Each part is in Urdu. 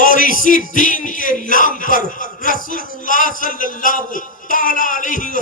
اور اسی دین کے نام پر رسول اللہ صلی اللہ تعالیٰ علیہ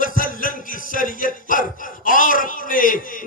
وسلم کی شریعت پر اور اپنے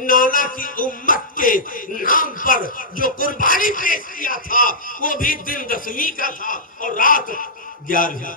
نانا کی امت کے نام پر جو قربانی پیش کیا تھا وہ بھی دن 10ویں کا تھا اور رات 11ویں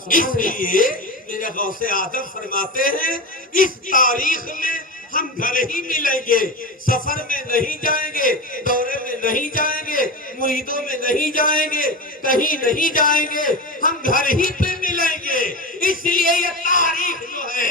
تھی۔ اس لیے میرے غوث اعظم فرماتے ہیں اس تاریخ میں ہم گھر ہی ملیں گے، سفر میں نہیں جائیں گے، دورے میں نہیں جائیں گے، مریدوں میں نہیں جائیں گے، کہیں نہیں جائیں گے، ہم گھر ہی پہ ملیں گے۔ اس لیے یہ تاریخ جو ہے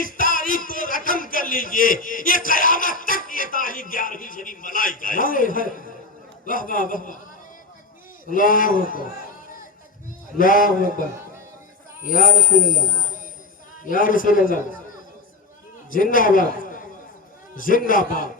اس تاریخ کو رقم کر لیجئے، یہ قیامت تک یہ تاریخ 11ویں شریف منائی جائے۔ واہ واہ واہ، اللہ اکبر، اللہ اکبر، یا رسول اللہ، یا رسول اللہ، زندہ باد، زندہ باد،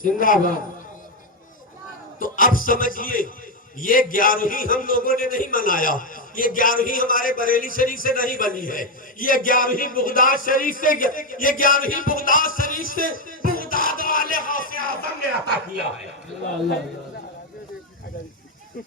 زندہ باد۔ تو اب سمجھئے یہ 11ویں ہم لوگوں نے نہیں منایا، یہ 11ویں ہمارے بریلی شریف سے نہیں بنی ہے، یہ 11ویں بغداد شریف سے، یہ 11ویں بغداد شریف سے بغداد والے غوث اعظم نے عطا کیا ہے۔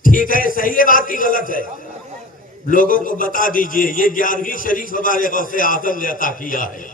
ٹھیک ہے، صحیح ہے بات کی غلط ہے؟ لوگوں کو بتا دیجئے یہ 11ویں شریف ہمارے غوث اعظم نے عطا کیا ہے،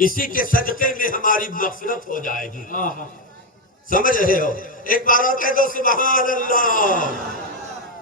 اسی کے صدقے میں ہماری مغفرت ہو جائے گی۔ سمجھ رہے ہو؟ ایک بار اور کہہ دو سبحان اللہ۔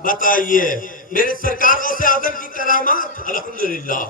بتائیے میرے سرکار غوث اعظم کی کرامات، الحمدللہ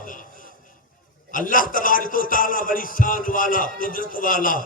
اللہ تبارک و تعالیٰ بڑی شان والا، قدرت والا،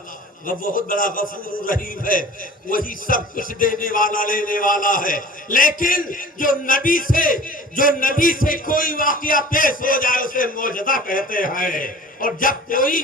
وہ بہت بڑا غفور رحیم ہے، وہی سب کچھ دینے والا لینے والا ہے۔ لیکن جو نبی سے کوئی واقعہ پیش ہو جائے اسے معجزہ کہتے ہیں، اور جب کوئی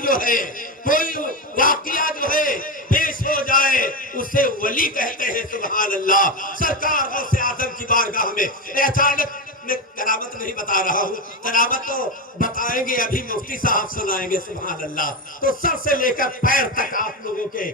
واقعہ جو ہے پیش ہو جائے اسے ولی کہتے ہیں۔ سبحان اللہ۔ سرکار غوث اعظم کی بارگاہ میں اچانک میں کرامت نہیں بتا رہا ہوں، کرامت تو بتائیں گے ابھی مفتی صاحب سنائیں گے۔ سبحان اللہ۔ تو سر سے لے کر پیر تک آپ لوگوں کے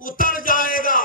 اتر جائے گا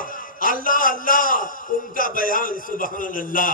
اللہ اللہ ان کا بیان۔ سبحان اللہ۔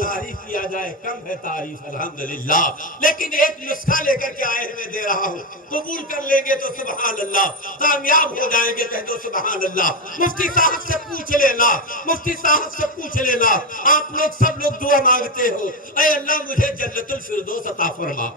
تعریف کیا جائے کم ہے تعریف، الحمدللہ۔ لیکن ایک نسخہ لے کر کے آئے ہوئے دے رہا ہوں، قبول کر لیں گے تو سبحان اللہ، کامیاب ہو جائیں گے کہہ دو سبحان اللہ۔ مفتی صاحب سے پوچھ لینا، مفتی صاحب سے پوچھ لینا، آپ لوگ سب لوگ دعا مانگتے ہو، اے اللہ مجھے جنت الفردوس عطا فرما،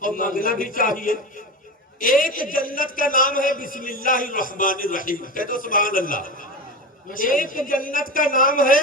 اور مانگنا بھی چاہیے۔ ایک جنت کا نام ہے بسم اللہ الرحمن الرحیم، کہہ دو سبحان اللہ۔ ایک جنت کا نام ہے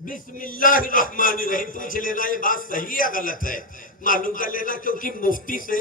بسم اللہ الرحمن الرحیم۔ پوچھ لینا یہ بات صحیح ہے غلط ہے، معلوم کر لینا، کیونکہ مفتی سے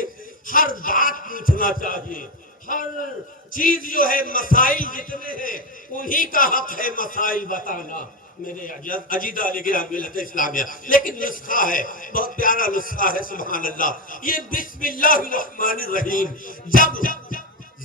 ہر بات پوچھنا چاہیے، ہر چیز جو ہے مسائل جتنے ہیں انہی کا حق ہے مسائل بتانا میرے عزیزہ علیہ ملت اسلامیہ۔ لیکن نسخہ ہے، بہت پیارا نسخہ ہے۔ سبحان اللہ۔ یہ بسم اللہ الرحمن الرحیم جب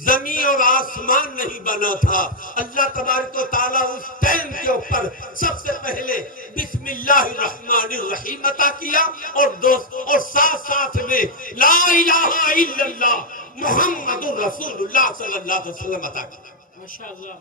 زمین اور آسمان نہیں بنا تھا، اللہ تبارک و تعالیٰ اس ٹائم کے اوپر سب سے پہلے بسم اللہ الرحمن الرحیم عطا کیا، اور ساتھ ساتھ میں لا الہ الا اللہ محمد رسول اللہ صلی اللہ علیہ وسلم عطا کیا۔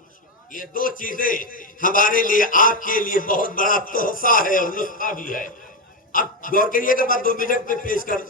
یہ دو چیزیں ہمارے لیے، آپ کے لیے بہت بڑا تحفہ ہے اور نسخہ بھی ہے۔ اب غور کریے گا، بات 2 منٹ میں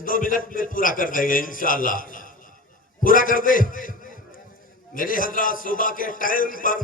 2 منٹ میں پورا کر دیں گے انشاءاللہ۔ پورا کر دیں میرے حضرات۔ صبح کے ٹائم پر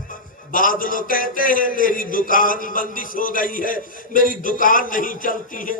بعض لوگ کہتے ہیں میری دکان بندش ہو گئی ہے، میری دکان نہیں چلتی ہے۔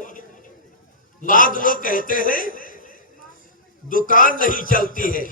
بعض لوگ کہتے ہیں دکان نہیں چلتی ہے،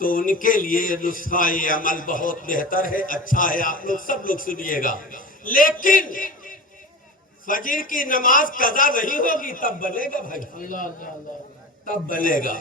تو ان کے لیے نسخہ عمل بہت بہتر ہے، اچھا ہے، آپ لوگ سب لوگ سنیے گا۔ لیکن فجر کی نماز قضا نہیں ہوگی تب بنے گا بھائی، تب بنے گا۔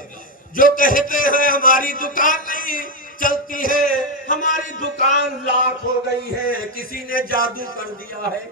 جو کہتے ہیں ہماری دکان نہیں چلتی ہے، ہماری دکان لاکھ ہو گئی ہے، کسی نے جادو کر دیا ہے،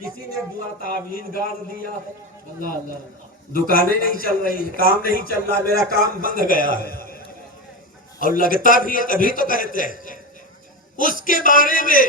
کسی نے برا تعویذ گاڑ دیا ہے، دکانیں نہیں چل رہی، کام نہیں چل رہا، میرا کام بند گیا ہے، اور لگتا بھی ہے تبھی تو کہتے ہیں۔ اس کے بارے میں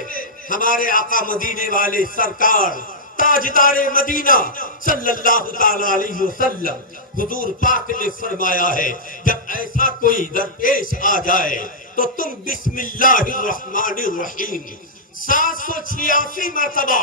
ہمارے آقا مدینے والے سرکار تاجدار مدینہ صلی اللہ تعالیٰ علیہ وسلم حضور پاک نے فرمایا ہے جب ایسا کوئی درپیش آ جائے تو تم بسم اللہ الرحمن الرحیم 786 مرتبہ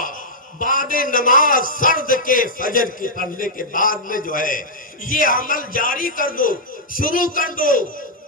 بعد نماز فرض کے فجر کی پڑھنے کے بعد میں جو ہے یہ عمل جاری کر دو، شروع کر دو۔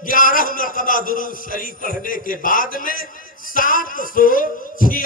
11 مرتبہ درود شریف پڑھنے کے بعد میں 786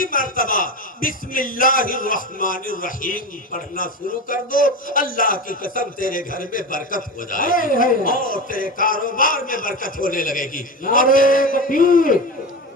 10 مرتبہ بسم اللہ الرحمن الرحیم پڑھنا شروع کر دو، اللہ کی قسم تیرے گھر میں برکت ہو جائے گی اور تیرے کاروبار میں برکت ہونے لگے گی۔ نعرہ تکبیر،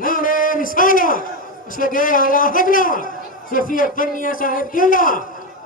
نعرہ رسالت، اس کے اعلیٰ حضرت صوفی قنیہ صاحب قبلہ،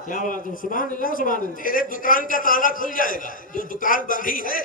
کیا بات ہے، سبحان اللہ سبحان اللہ۔ تیرے دکان کا تالا کھل جائے گا، جو دکان بندی ہے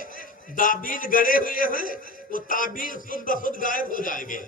تعبیز گڑے ہوئے ہیں وہ تعبیز خود بخود غائب ہو جائیں گے،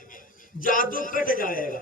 جادو کٹ جائے گا،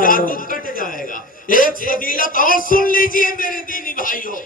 جادو کٹ جائے گا۔ ایک فضیلت اور سن لیجئے میرے دینی بھائیوں،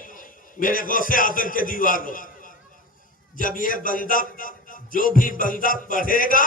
میرے غوث اعظم کے دیوانوں، جب یہ بندہ جو بھی بندہ پڑھے گا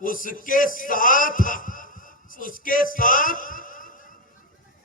اس کے ساتھ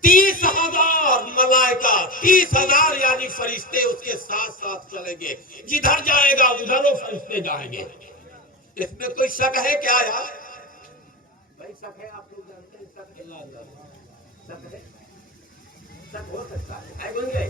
30,000 ملائکہ، 30,000 یعنی فرشتے اس کے ساتھ ساتھ چلیں گے، جدھر جائے گا ادھر وہ فرشتے جائیں گے۔ اس میں کوئی شک ہے کیا یار؟ بھائی شک ہے، آپ لوگ جانتے ہیں شک ہے، شک ہو سکتا ہے،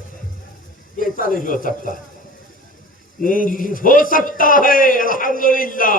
ایسا نہیں ہو سکتا، ہو سکتا ہے الحمدللہ۔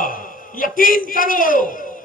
یقین کرو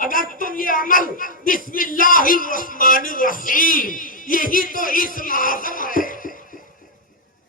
اگر تم یہ عمل بسم اللہ الرحمن الرحیم، یہی تو اسم اعظم ہے،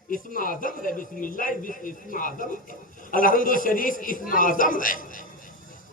اسم اعظم ہے، بسم اللہ اسم اعظم ہے، الحمد شریف اسم اعظم ہے،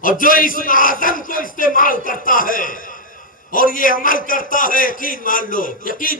اور جو اسم اعظم کو استعمال کرتا ہے اور یہ عمل کرتا ہے، یقین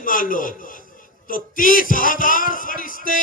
مان لو تو 30,000 فرشتے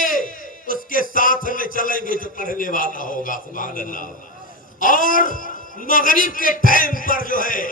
اس کے ساتھ میں چلیں گے جو پڑھنے والا ہوگا، سبحان اللہ۔ اور مغرب کے ٹائم پر جو ہے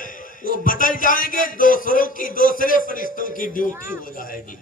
وہ بدل جائیں گے، دوسرے فرشتوں کی ڈیوٹی ہو جائے گی،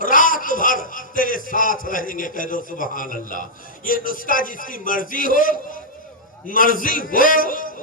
رات بھر تیرے ساتھ رہیں گے، کہہ دو سبحان اللہ۔ یہ نسخہ جس کی مرضی ہو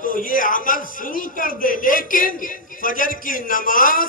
تو یہ عمل شروع کر دے، لیکن فجر کی نماز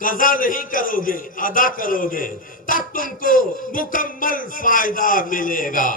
قضا نہیں کرو گے، ادا کرو گے، تب تم کو مکمل فائدہ ملے گا،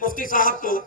مفتی صاحب کو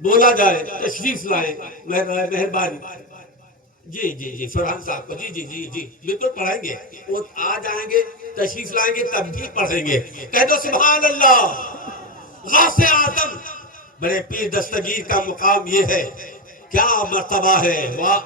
بولا جائے تشریف لائیں، مہربانی۔ جی فرحان صاحب کو جی بالکل پڑھائیں گے، وہ آ جائیں گے، تشریف لائیں گے تب بھی پڑھیں گے، کہہ دو سبحان اللہ۔ غوث اعظم بڑے پیر دستگیر کا مقام یہ ہے، کیا مرتبہ ہے، واہ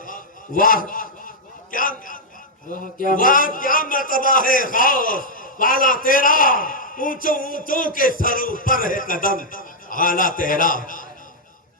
کیا مرتبہ ہے، غوث والا تیرا، اونچوں کے سروں پر ہے قدم اعلیٰ تیرا۔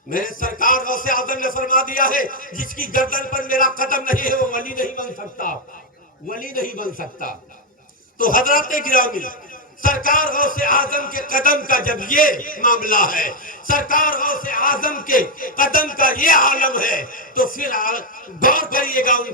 میرے سرکار غوث اعظم نے فرما دیا ہے، جس کی گردن پر میرا قدم نہیں ہے وہ ولی نہیں بن سکتا، تو حضرات گرامی، سرکار غوث اعظم کے قدم کا جب یہ معاملہ ہے، سرکار غوث اعظم کے قدم کا یہ عالم ہے، تو پھر غور کریے گا ان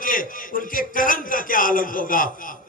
کے کرم کا کیا عالم ہوگا،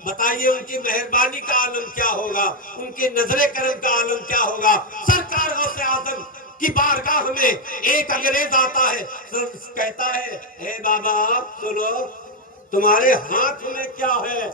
بتائیے ان کی مہربانی کا عالم کیا ہوگا، ان کی نظر کرم کا عالم کیا ہوگا۔ سرکار غوث اعظم کی بارگاہ میں ایک انگریز آتا ہے، کہتا ہے، اے بابا سنو، تمہارے ہاتھ میں کیا ہے؟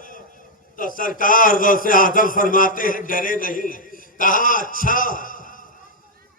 تو سرکار غوث اعظم فرماتے ہیں، ڈرے نہیں، کہا اچھا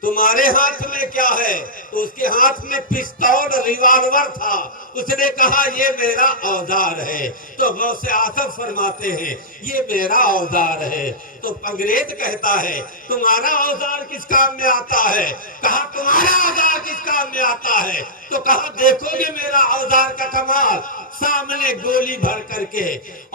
تمہارے ہاتھ میں کیا ہے؟ تو اس کے ہاتھ میں پستول ریوالور تھا، اس نے کہا یہ میرا اوزار ہے، تو غوث اعظم فرماتے ہیں یہ میرا اوزار ہے، تو انگریز کہتا ہے تمہارا اوزار کس کام میں آتا ہے؟ کہا تمہارا اوزار کس کام میں آتا ہے؟ تو کہا دیکھو گے میرا اوزار کا کمال، سامنے گولی بھر کر کے،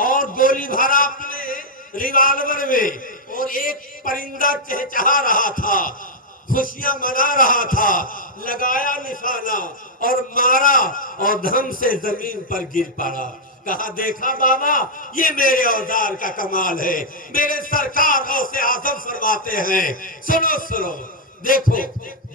اور گولی بھرا اپنے ریوالور میں، اور ایک پرندہ چہچہا رہا تھا، خوشیاں منا رہا تھا، لگایا نشانہ اور مارا اور دھم سے زمین پر گر پڑا، کہا دیکھا بابا یہ میرے اوزار کا کمال ہے۔ میرے سرکار غوث اعظم فرماتے ہیں سنو دیکھو،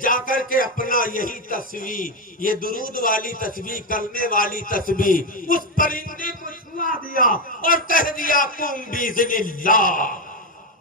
جا کر کے اپنا یہی تسبیح، یہ درود والی تسبیح، کلمے والی تسبیح اس پرندے کو چھوا دیا اور کہہ دیا قم باذن اللہ،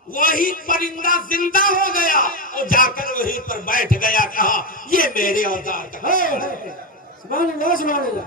وہی پرندہ زندہ ہو گیا اور جا کر وہیں پر بیٹھ گیا، کہا یہ میرے اوزار کا کمال ہے۔ سبحان اللہ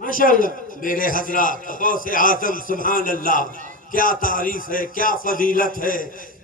ماشاءاللہ۔ میرے حضرات غوث اعظم سبحان اللہ، کیا تعریف ہے، کیا فضیلت ہے،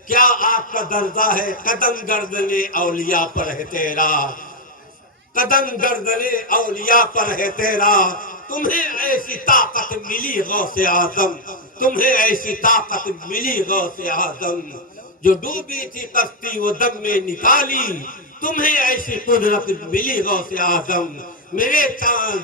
کیا آپ کا درجہ ہے، قدم گردنے اولیاء پر ہے تیرا، قدم گردنے اولیاء پر ہے تیرا، تمہیں ایسی طاقت ملی غوث اعظم، تمہیں ایسی طاقت ملی غوث اعظم، جو ڈوبی تھی کشتی وہ دم میں نکالی، تمہیں ایسی قدرت ملی غوث اعظم، میرے چاند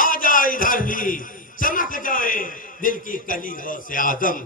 آجا ادھر بھی چمک جائے دل کی کلی غوث اعظم۔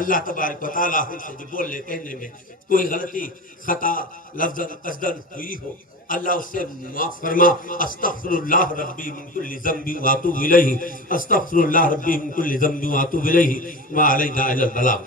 اللہ تبارک و تعالی ہم سے جو بولنے کہنے میں کوئی غلطی خطا لفظاً قصداً ہوئی ہو، اللہ اس سے معاف فرما۔ استغفر اللہ ربی من کل ذنب واتوب الیہ، استغفر اللہ ربی من کل ذنب واتوب الیہ، وعلینا الی البلاغ۔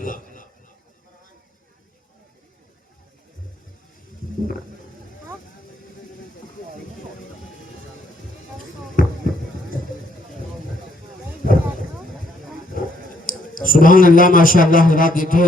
سبحان اللہ، ماشاءاللہ۔ حضرات دیکھیں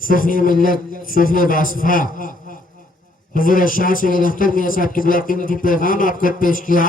صوفی ملت، صوفی واصفہ حضور شاہ سید اختر میاں صاحب قبلہ قیمتی پیغام آپ کو پیش کیا،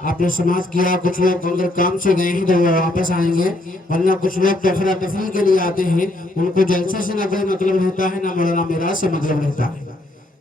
آپ نے سماعت کیا۔ کچھ لوگ اندر کام سے گئے ہیں تو وہ واپس آئیں گے، ورنہ کچھ لوگ تفریح تفریح کے لیے آتے ہیں، ان کو جلسے سے نہ کوئی مطلب رہتا ہے، نہ مولانا میراث سے مطلب رہتا ہے۔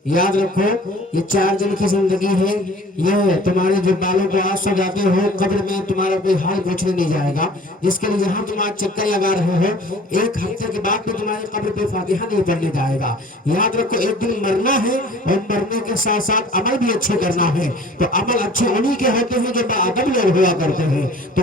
یاد رکھو یہ 4 دن کی زندگی ہے، یہ تمہارے جو بالوں کو آج سجاتے ہو، قبر میں تمہارا کوئی حال پوچھنے نہیں جائے گا، جس کے لیے یہاں تم آج چکر لگا رہے ہو، 1 ہفتے کے بعد بھی تمہاری قبر پہ فاتحہ نہیں پڑھنے جائے گا۔ یاد رکھو ایک دن مرنا ہے، اور مرنے کے ساتھ ساتھ عمل بھی اچھے کرنا ہے، تو عمل اچھے انہی کے ہوتے ہیں جو باادب لوگ ہوا کرتے ہیں، تو